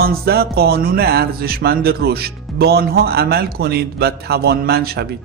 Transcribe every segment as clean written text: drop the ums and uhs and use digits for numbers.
15 قانون ارزشمند رشد. به آنها عمل کنید و توانمند شوید.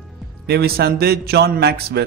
نویسنده جان مکسول.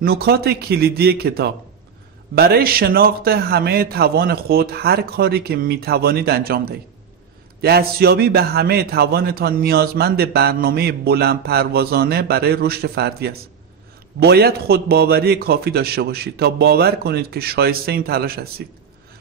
نکات کلیدی کتاب: برای شناخت همه توان خود هر کاری که می توانید انجام دهید. دستیابی به همه توانتان نیازمند برنامه بلند پروازانه برای رشد فردی است. باید خودباوری کافی داشته باشید تا باور کنید که شایسته این تلاش هستید.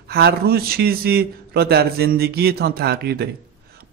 هر روز چیزی را در زندگیتان تغییر دهید.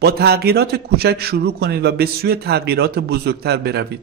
با تغییرات کوچک شروع کنید و به سوی تغییرات بزرگتر بروید.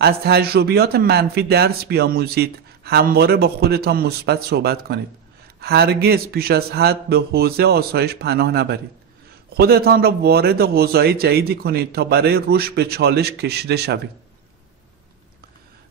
از تجربیات منفی درس بیاموزید. همواره با خودتان مثبت صحبت کنید. هرگز پیش از حد به حوزه آسایش پناه نبرید. خودتان را وارد حوزه‌های جدیدی کنید تا برای رشد به چالش کشیده شوید.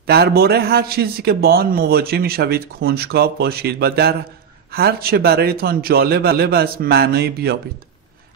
درباره هر چیزی که با آن مواجه می‌شوید کنجکاو باشید و در هر چه برایتان جالب است معنایی بیابید.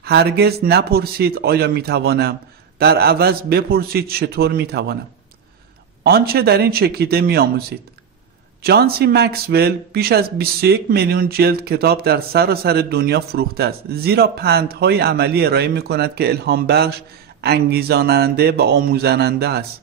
هرگز نپرسید آیا میتوانم، در عوض بپرسید چطور میتوانم. آنچه در این چکیده میآموزید. جان سی مکسول بیش از 21 میلیون جلد کتاب در سراسر دنیا فروخته است، زیرا پندهای عملی ارائه می‌کند که الهام بخش، انگیزاننده و آموزنده است.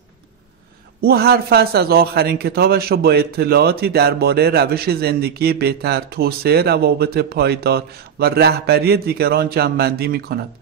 او هر فصل از آخرین کتابش را با اطلاعاتی درباره روش زندگی بهتر، توسعه روابط پایدار و رهبری دیگران جمع‌بندی می‌کند.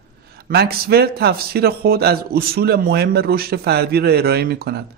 مکسول تفسیر خود از اصول مهم رشد فردی را ارائه می‌کند.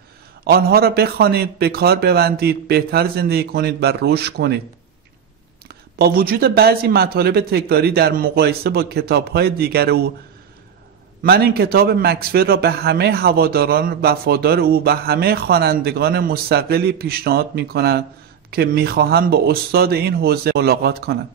آنها را بخوانید، به کار ببندید، بهتر زندگی کنید و رشد کنید. با وجود بعضی مطالب تکراری در مقایسه با کتاب‌های دیگر او، من این کتاب مکسول را به همه هواداران وفادار او و همه خوانندگان مستقلی پیشنهاد می‌کنم که می‌خواهند با استاد این حوزه ملاقات کنند.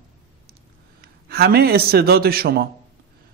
همه استعداد شما.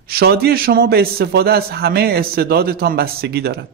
شادی شما به استفاده از همه استعدادتان بستگی دارد.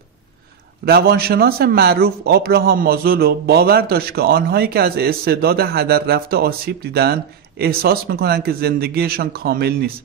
روانشناس معروف آبراهام مازلو باور داشت که آنهایی که از استعداد هدر رفته آسیب دیدند احساس می‌کنند که زندگیشان کامل نیست.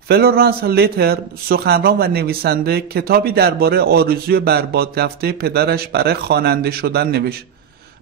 فلورانس لیتر، سخنران و نویسنده، کتابی درباره آرزوی برباد رفته پدرش برای خواننده شدن نوشت.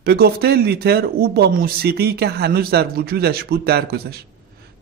به گفته لیتر، او با موسیقی که هنوز در وجودش بود درگذشت.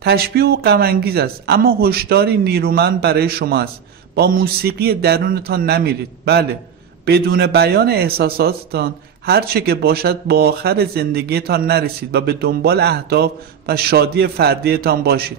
تشبیه او غم انگیز است، اما هشداری نیرومند برای شما است. با موسیقی درونتان نمیرید. بله، بدون بیان احساساتتان هر چه که باشد با آخر زندگیتان نرسید و به دنبال اهداف و شادی فردیتان باشید.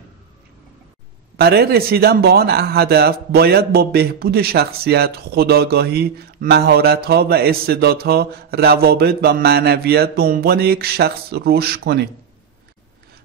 برای رسیدن به آن هدف باید با بهبود شخصیت، خودآگاهی، مهارت‌ها و استعدادها، روابط و معنویت به عنوان یک شخص رشد کنید.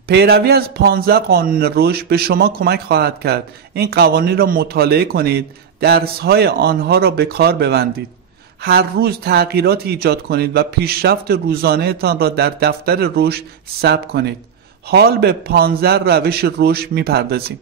پیروی از 15 قانون رشد به شما کمک خواهد کرد. این قوانین را مطالعه کنید، درس‌های آنها را به کار ببندید. هر روز تغییرات ایجاد کنید و پیشرفت روزانه‌تان را در دفتر رشد ثبت کنید. حال به 15 روش رشد می‌پردازیم.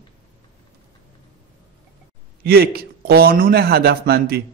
1. قانون هدفمندی.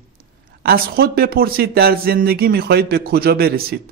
از خود بپرسید در زندگی می‌خواهید به کجا برسید؟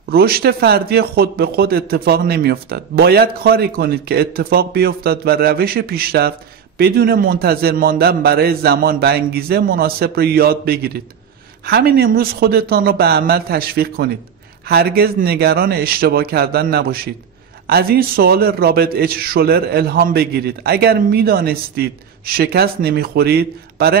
رشد فردی خود به خود اتفاق نمی‌افتد. باید کاری کنید که اتفاق بیفتد و روش پیشرفت بدون منتظر ماندن برای زمان و انگیزه مناسب را یاد بگیرید. همین امروز خودتان را به عمل تشویق کنید. هرگز نگران اشتباه کردن نباشید. از این سوال رابرت اچ شولر الهام بگیرید. اگر می‌دانستید شکست نمی‌خورید، برای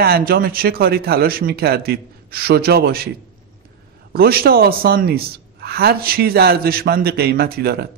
انجام چه کاری تلاش می‌کردید؟ شجاع باشید. رشد آسان نیست. هر چیز ارزشمند قیمتی دارد.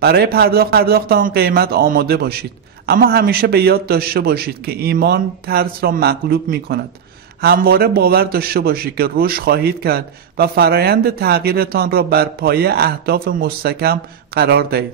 برای پرداخت آن قیمت آماده باشید. اما همیشه به یاد داشته باشید که ایمان ترس را مغلوب می‌کند. همواره باور داشته باشید که رشد خواهید کرد و فرایند تغییرتان را بر پایه اهداف مستحکم قرار دهید.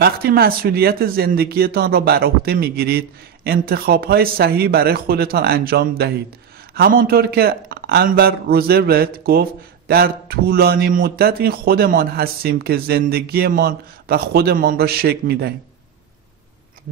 وقتی مسئولیت زندگیتان را بر عهده می‌گیرید، انتخاب‌های صحیح برای خودتان انجام دهید. همانطور که انور روزولت گفت، در طولانی مدت این خودمان هستیم که زندگیمان و خودمان را شکل می‌دهیم.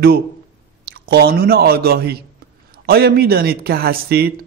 2. قانون آگاهی. آیا می‌دانید که هستید؟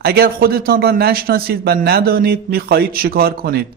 اگر خودتان را نشناسید و ندانید می‌خواهید چیکار کنید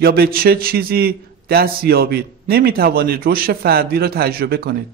یا به چه چیزی دست یابید، نمی‌توانید رشد فردی را تجربه کنید.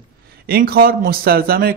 این کار مستلزم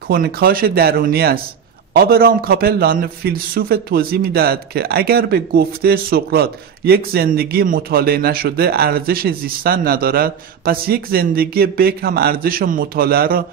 کنکاش درونی است. آبرام کاپلان فیلسوف توضیح می‌دهد که اگر به گفته سقراط یک زندگی مطالعه نشده ارزش زیستن ندارد، پس یک زندگی بک هم ارزش مطالعه را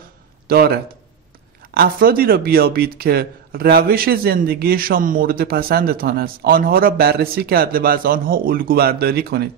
دارد. افرادی را بیابید که روش زندگیشان مورد پسندتان است. آنها را بررسی کرده و از آنها الگو برداری کنید.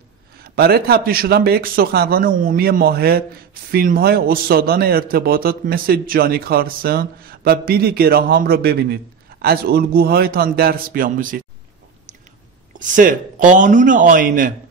برای تبدیل شدن به یک سخنران عمومی ماهر، فیلم‌های استادان ارتباطات مثل جانی کارسون و بیلی گراهام را ببینید. از الگوهایتان درس بیاموزید. 3. قانون آینه.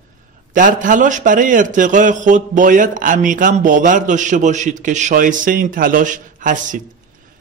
در تلاش برای ارتقای خود باید عمیقاً باور داشته باشید که شایسته این تلاش هستید.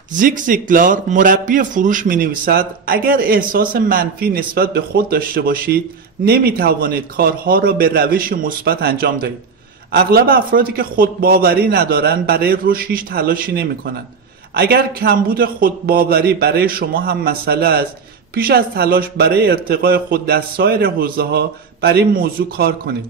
زیگ زیگلار مربی فروش می نویسد اگر احساس منفی نسبت به خود داشته باشید نمی توانید کارها را به روش مثبت انجام دهید. اغلب افرادی که خودباوری ندارند برای رشد هیچ تلاشی نمی کنند. اگر کمبود خودباوری برای شما هم مسئله است، پیش از تلاش برای ارتقای خود در سایر حوزه‌ها برای این موضوع کار کنید.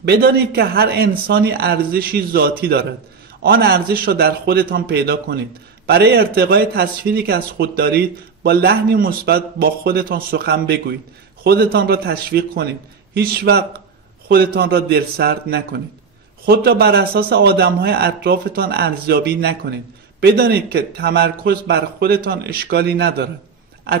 بدانید که هر انسانی ارزشی ذاتی دارد. آن ارزش را در خودتان پیدا کنید. برای ارتقای تصویری که از خود دارید با لحنی مثبت با خودتان سخن بگویید. خودتان را تشویق کنید. هیچ وقت خودتان را دلسرد نکنید. خود را بر اساس آدم‌های اطرافتان ارزیابی نکنید. بدانید که تمرکز بر خودتان اشکالی ندارد. از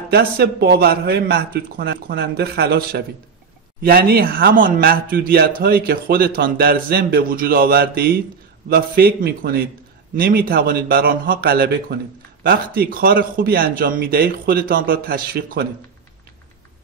دست باورهای محدود کننده خلاص شوید. یعنی همان محدودیت هایی که خودتان در ذهن به وجود آورده اید و فکر می کنید نمی توانید بر آنها غلبه کنید. وقتی کار خوبی انجام می دهید خودتان را تشویق کنید.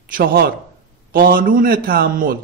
4. قانون تأمل.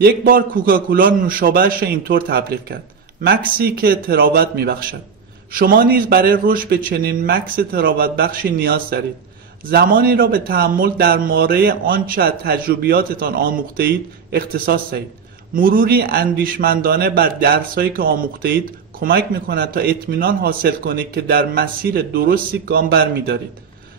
یک بار کوکاکولا نوشابه‌اش را اینطور تبلیغ کرد: مکسی که تراوت می بخشد. شما نیز برای رشد به چنین مکس تراوت بخشی نیاز دارید. زمانی را به تأمل درباره آنچه از تجربیاتتان آموخته اید اختصاص دهید. مروری اندیشمندانه بر درس‌هایی که آموخته اید کمک می‌کند تا اطمینان حاصل کنید که در مسیر درستی گام برمی‌دارید.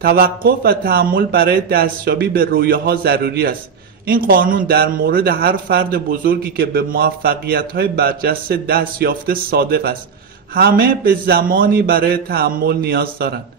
توقف و تأمل برای دستیابی به رویاها ضروری است. این قانون در مورد هر فرد بزرگی که به موفقیت‌های برجسته دست یافته صادق است. همه به زمانی برای تأمل نیاز دارند.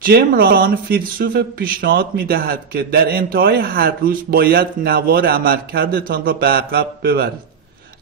جیم ران فیلسوف پیشنهاد می‌دهد که در انتهای هر روز باید نوار عملکردتان را به عقب ببرید.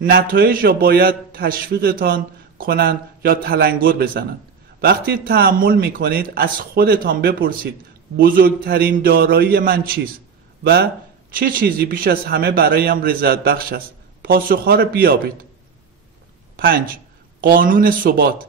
نتایج را باید تشویقتان کنند یا تلنگر بزنند. وقتی تأمل می‌کنید از خودتان بپرسید بزرگترین دارایی من چیست و چه چیزی بیش از همه برایم رضایت بخش است. پاسخ‌ها را بیابید. 5. قانون ثبات.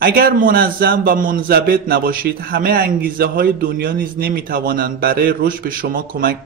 اگر منظم و منضبط نباشید همه انگیزه های دنیا نیز نمیتوانند برای رشد به شما کمک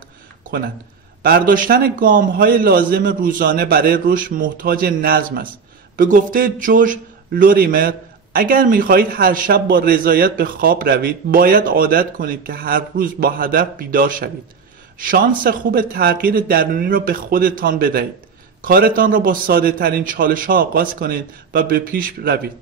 کنند. برداشتن گام های لازم روزانه برای رشد محتاج نظم است. به گفته جورج لوریمر اگر میخواهید هر شب با رضایت به خواب روید باید عادت کنید که هر روز با هدف بیدار شوید. شانس خوب تغییر درونی را به خودتان بدهید. کارتان را با ساده ترین چالش ها آغاز کنید و به پیش روید.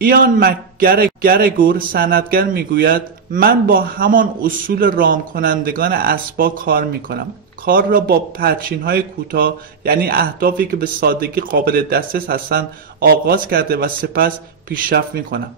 ایان مکگرگور صنعتگر میگوید من با همان اصول رام کنندگان اسباب کار میکنم. کار را با پرچین های کوتاه یعنی اهدافی که به سادگی قابل دسترس هستند آغاز کرده و سپس پیشرفت میکنم.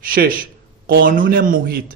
6. قانون محیط.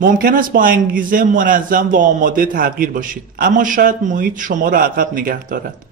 ممکن است با انگیزه منظم و آماده تغییر باشید اما شاید محیط شما را عقب نگه دارد.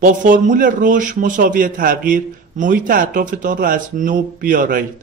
با فرمول رشد مساوی تغییر محیط اطرافتان را از نو بیارایید.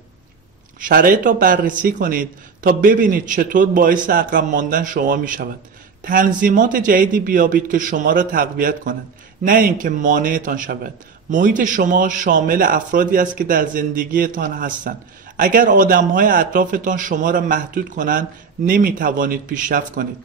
شرایط را بررسی کنید تا ببینید چطور باعث عقب ماندن شما می شود. تنظیمات جدیدی بیابید که شما را تقویت کنند نه اینکه مانعتان شود. محیط شما شامل افرادی است که در زندگیتان هستند. اگر آدم‌های اطرافتان شما را محدود کنند نمی توانید پیشرفت کنید.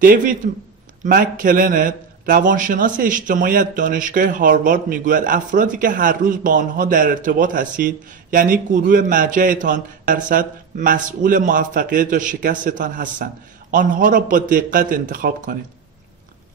دیوید مککلنت روانشناس اجتماعی از دانشگاه هاروارد میگوید افرادی که هر روز با آنها در ارتباط هستید یعنی گروه مرجعتان درصد مسئول موفقیت یا شکستتان هستند. آنها را با دقت انتخاب کنید.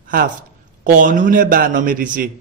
7. قانون برنامه ریزی.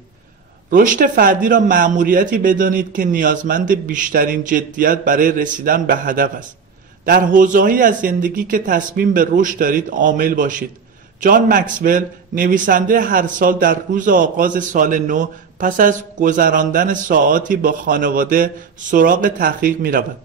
رشد فردی را مأموریتی بدانید که نیازمند بیشترین جدیت برای رسیدن به هدف است. در حوزه‌ای از زندگی که تصمیم به رشد دارید عامل باشید. جان مکسول نویسنده هر سال در روز آغاز سال نو پس از گذراندن ساعاتی با خانواده سراغ تحقیق می رود.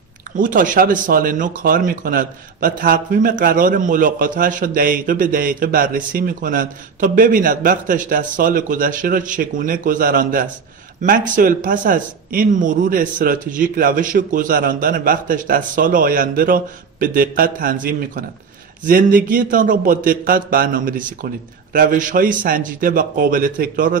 او تا شب سال نو کار می کند و تقویم قرار ملاقاتهایش را دقیقه به دقیقه بررسی می کند تا ببیند وقتش در سال گذشته را چگونه گذرانده است. مکسول پس از این مرور استراتژیک روش گذراندن وقتش در سال آینده را به دقت تنظیم می‌کند. زندگیتان را با دقت برنامه‌ریزی کنید. روش‌های سنجیده و قابل تکرار را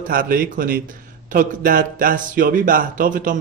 طراحی کنید تا در دستیابی به اهدافتان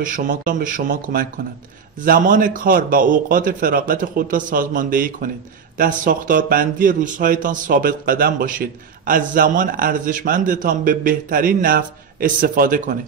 به شما کمک کند. زمان کار و اوقات فراغت خود را سازماندهی کنید. در ساختاربندی روزهایتان ثابت قدم باشید. از زمان ارزشمندتان به بهترین نحو استفاده کنید.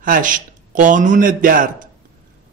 8. قانون درد.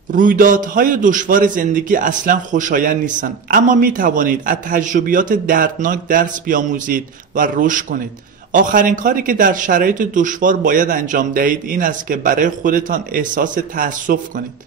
رویدادهای دشوار زندگی اصلا خوشایند نیستند، اما می توانید از تجربیات دردناک درس بیاموزید و رشد کنید. آخرین کاری که در شرایط دشوار باید انجام دهید این است که برای خودتان احساس تأسف کنید.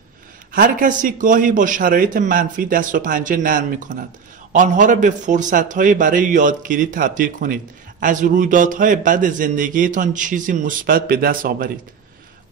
هر کسی گاهی با شرایط منفی دست و پنجه نرم می کند. آنها را به فرصت‌های برای یادگیری تبدیل کنید. از رویدادهای بد زندگیتان چیزی مثبت به دست آورید.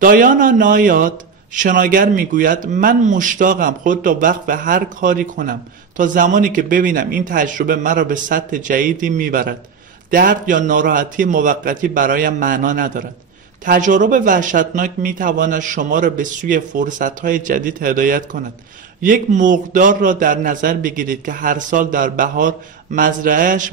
دایانا نایاد شناگر میگوید من مشتاقم خود را وقف به هر کاری کنم تا زمانی که ببینم این تجربه مرا به سطح جدیدی میبرد. درد یا ناراحتی موقتی برایم معنا ندارد. تجارب وحشتناک میتواند شما را به سوی فرصت‌های جدید هدایت کند. یک مرغدار را در نظر بگیرید که هر سال در بهار مزرعه‌اش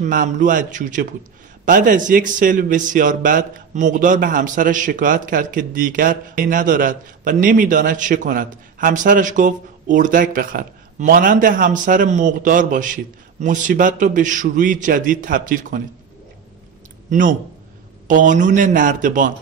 مملو از جوجه بود. بعد از یک سیل بسیار بد مرغدار به همسرش شکایت کرد که دیگر ندارد و نمیداند چه کند. همسرش گفت اردک بخر. مانند همسر مرغدار باشید. مصیبت را به شروعی جدید تبدیل کنید. 9. قانون نردبان.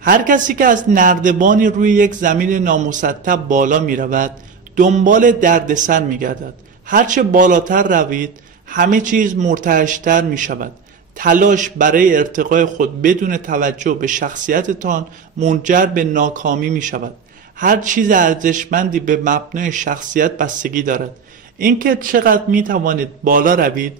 هر کسی که از نردبانی روی یک زمین نامسطح بالا می رود دنبال دردسر می گردد. هرچه بالاتر روید همه چیز مرتعش‌تر می شود. تلاش برای ارتقای خود بدون توجه به شخصیتتان منجر به ناکامی می شود. هر چیز ارزشمندی به مبنای شخصیت بستگی دارد. اینکه چقدر می توانید بالا روید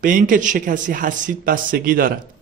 به اینکه چه کسی هستید بستگی دارد.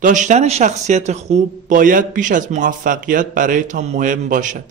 داشتن شخصیت خوب باید بیش از موفقیت برایتان مهم باشد.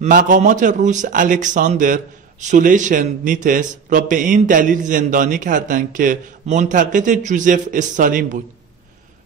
مقامات روس الکساندر سولژنیتس را به این دلیل زندانی کردند که منتقد جوزف استالین بود.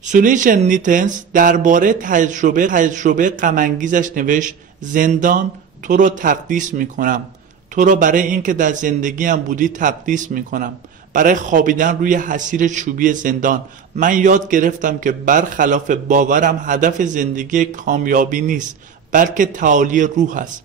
سولژنیتس درباره تجربه غم‌انگیزش نوشت زندان تو را تقدیس می‌کنم. تو را برای اینکه در زندگیم بودی تقدیس می‌کنم. برای خوابیدن روی حصیر چوبی زندان من یاد گرفتم که برخلاف باورم هدف زندگی کامیابی نیست بلکه تعالی روح است.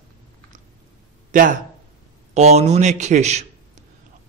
10. قانون کش.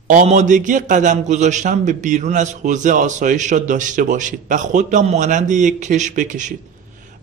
آمادگی قدم گذاشتن به بیرون از حوزه آسایش را داشته باشید و خود را مانند یک کش بکشید.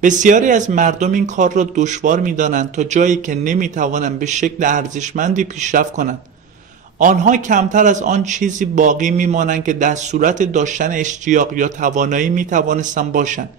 بسیاری از مردم این کار را دشوار می‌دانند تا جایی که نمی‌توانند به شکل ارزشمندی پیشرفت کنند. آنها کمتر از آن چیزی باقی می‌مانند که در صورت داشتن اشتیاق یا توانایی می‌توانستند باشند.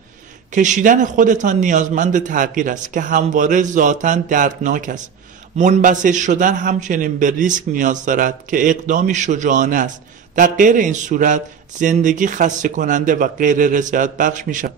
کشیدن خودتان نیازمند تغییر است که همواره ذاتاً دردناک است. منبسط شدن همچنین به ریسک نیاز دارد که اقدامی شجاعانه است. در غیر این صورت زندگی خسته کننده و غیر رضایت بخش می شود.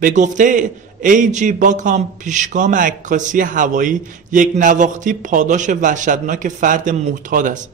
به گفته ایجی باکام پیشگام عکاسی هوایی یک نواختی پاداش وحشتناک فرد معتاد است.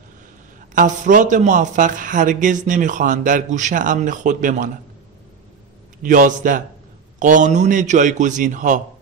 افراد موفق هرگز نمی‌خواهند در گوشه امن خود بمانند. 11. قانون جایگزین‌ها.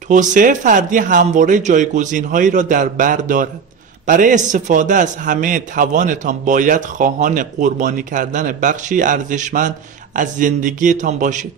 توسعه فردی همواره جایگزین‌هایی را در بر دارد. برای استفاده از همه توانتان باید خواهان قربانی کردن بخشی ارزشمند از زندگیتان باشید.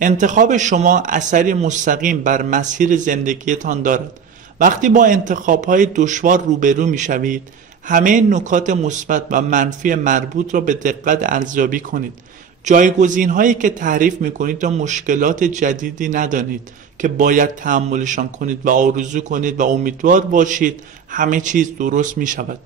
انتخاب شما اثری مستقیم بر مسیر زندگیتان دارد. وقتی با انتخاب‌های دشوار روبرو می‌شوید، همه نکات مثبت و منفی مربوط را به دقت ارزیابی کنید. جایگزین‌هایی که تعریف می‌کنید را مشکلات جدیدی ندانید که باید تحملشان کنید و آرزو کنید و امیدوار باشید همه چیز درست می‌شود.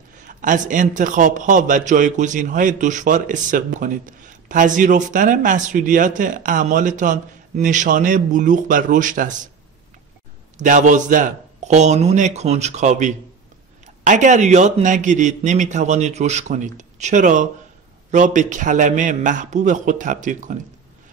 از انتخاب‌ها و جایگزین‌های دشوار استقبال کنید. پذیرفتن مسئولیت اعمالتان نشانه بلوغ و رشد است. 12. قانون کنجکاوی. اگر یاد نگیرید نمیتوانید رشد کنید. چرا؟ را به کلمه محبوب خود تبدیل کنید.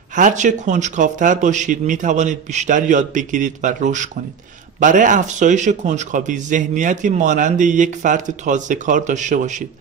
هرچه کنجکاوتر باشید میتوانید بیشتر یاد بگیرید و رشد کنید. برای افزایش کنجکاوی ذهنیتی مانند یک فرد تازه کار داشته باشید.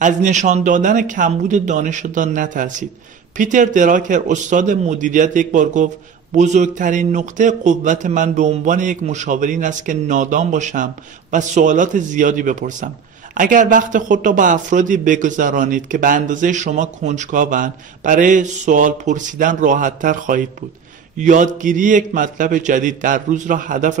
از نشان دادن کمبود دانشتان نترسید. پیتر دراکر استاد مدیریت یک بار گفت بزرگترین نقطه قوت من به عنوان یک مشاور این است که نادان باشم و سوالات زیادی بپرسم. اگر وقت خود را با افرادی بگذرانید که به اندازه شما کنجکاوند، برای سوال پرسیدن راحت‌تر خواهید بود. یادگیری یک مطلب جدید در روز را هدف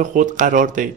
خود قرار دهید.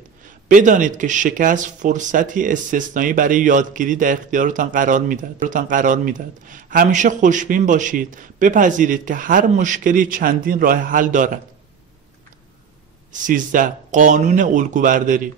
بدانید که شکست فرصتی استثنایی برای یادگیری در اختیارتان قرار میدهد. همیشه خوشبین باشید. بپذیرید که هر مشکلی چندین راه حل دارد. 13. قانون الگوبرداری.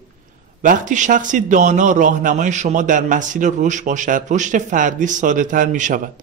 وقتی شخصی دانا راهنمای شما در مسیر رشد باشد، رشد فردی ساده تر می شود.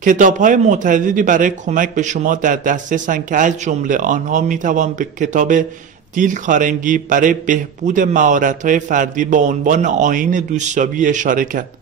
کتاب های معتدلی برای کمک به شما در دسترسند که از جمله آنها می توان به کتاب دیل کارنگی برای بهبود مهارت‌های فردی با عنوان آیین دوستیابی اشاره کرد.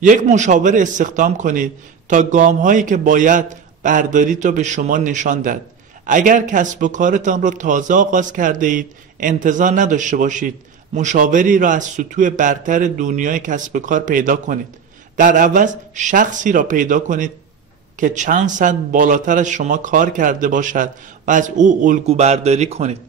یک مشاور استخدام کنید تا گام‌هایی که باید بردارید را به شما نشان دهد. اگر کسب و کارتان را تازه آغاز کرده اید، انتظار نداشته باشید مشاوری را از سطوح برتر دنیای کسب و کار پیدا کنید. در عوض شخصی را پیدا کنید که چند سطح بالاتر از شما کار کرده باشد و از او الگو برداری کنید.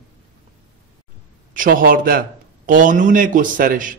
14. قانون گسترش.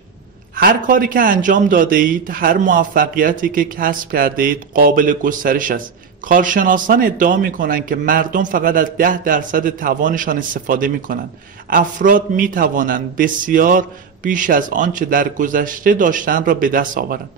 هر کاری که انجام داده اید، هر موفقیتی که کسب کرده اید قابل گسترش است. کارشناسان ادعا می کنند که مردم فقط از 10% توانشان استفاده می کنند. افراد می توانند بسیار بیش از آنچه در گذشته داشتند را به دست آورند.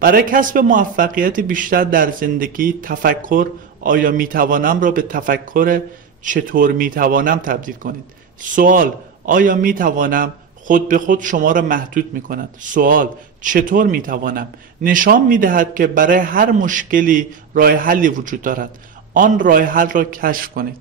برای کسب موفقیت بیشتر در زندگی، تفکر آیا می توانم را به تفکر چطور می توانم تبدیل کنید. سوال آیا می توانم خود به خود شما را محدود می کند. سوال چطور می توانم نشان می دهد که برای هر مشکلی راه حلی وجود دارد. آن راه حل را کشف کنید.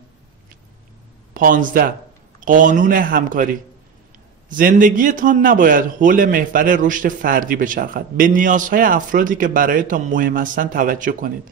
15. قانون همکاری. زندگیتان نباید حول محور رشد فردی بچرخد. به نیازهای افرادی که برایتان مهم هستند توجه کنید.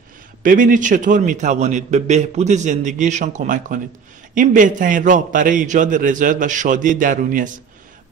ببینید چطور می توانید به بهبود زندگیشان کمک کنید. این بهترین راه برای ایجاد رضایت و شادی درونی است.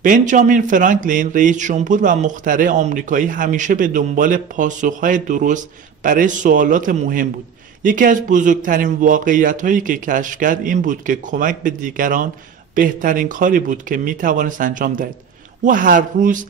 بنجامین فرانکلین، رئیس جمهور و مخترع آمریکایی، همیشه به دنبال پاسخهای درست برای سوالات مهم بود. یکی از بزرگترین واقعیت‌هایی که کشف کرد این بود که کمک به دیگران بهترین کاری بود که میتوانست انجام دهد. او هر روز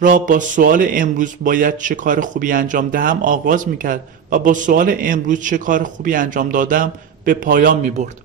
را با سوال امروز باید چه کار خوبی انجام دهم آغاز میکرد و با سوال امروز چه کار خوبی انجام دادم به پایان میبرد.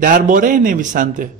درباره نویسنده،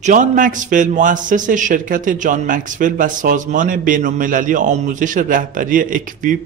جان مکسول، مؤسس شرکت جان مکسول و سازمان بین‌المللی آموزش رهبری اکویپ،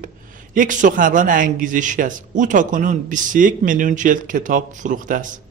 یک سخنران انگیزشی است. او تاکنون 21 میلیون جلد کتاب فروخته است.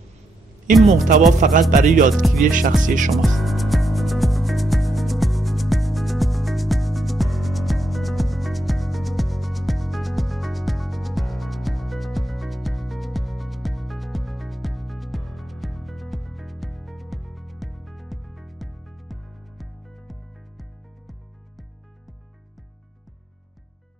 این محتوا فقط برای یادگیری شخصی شماست.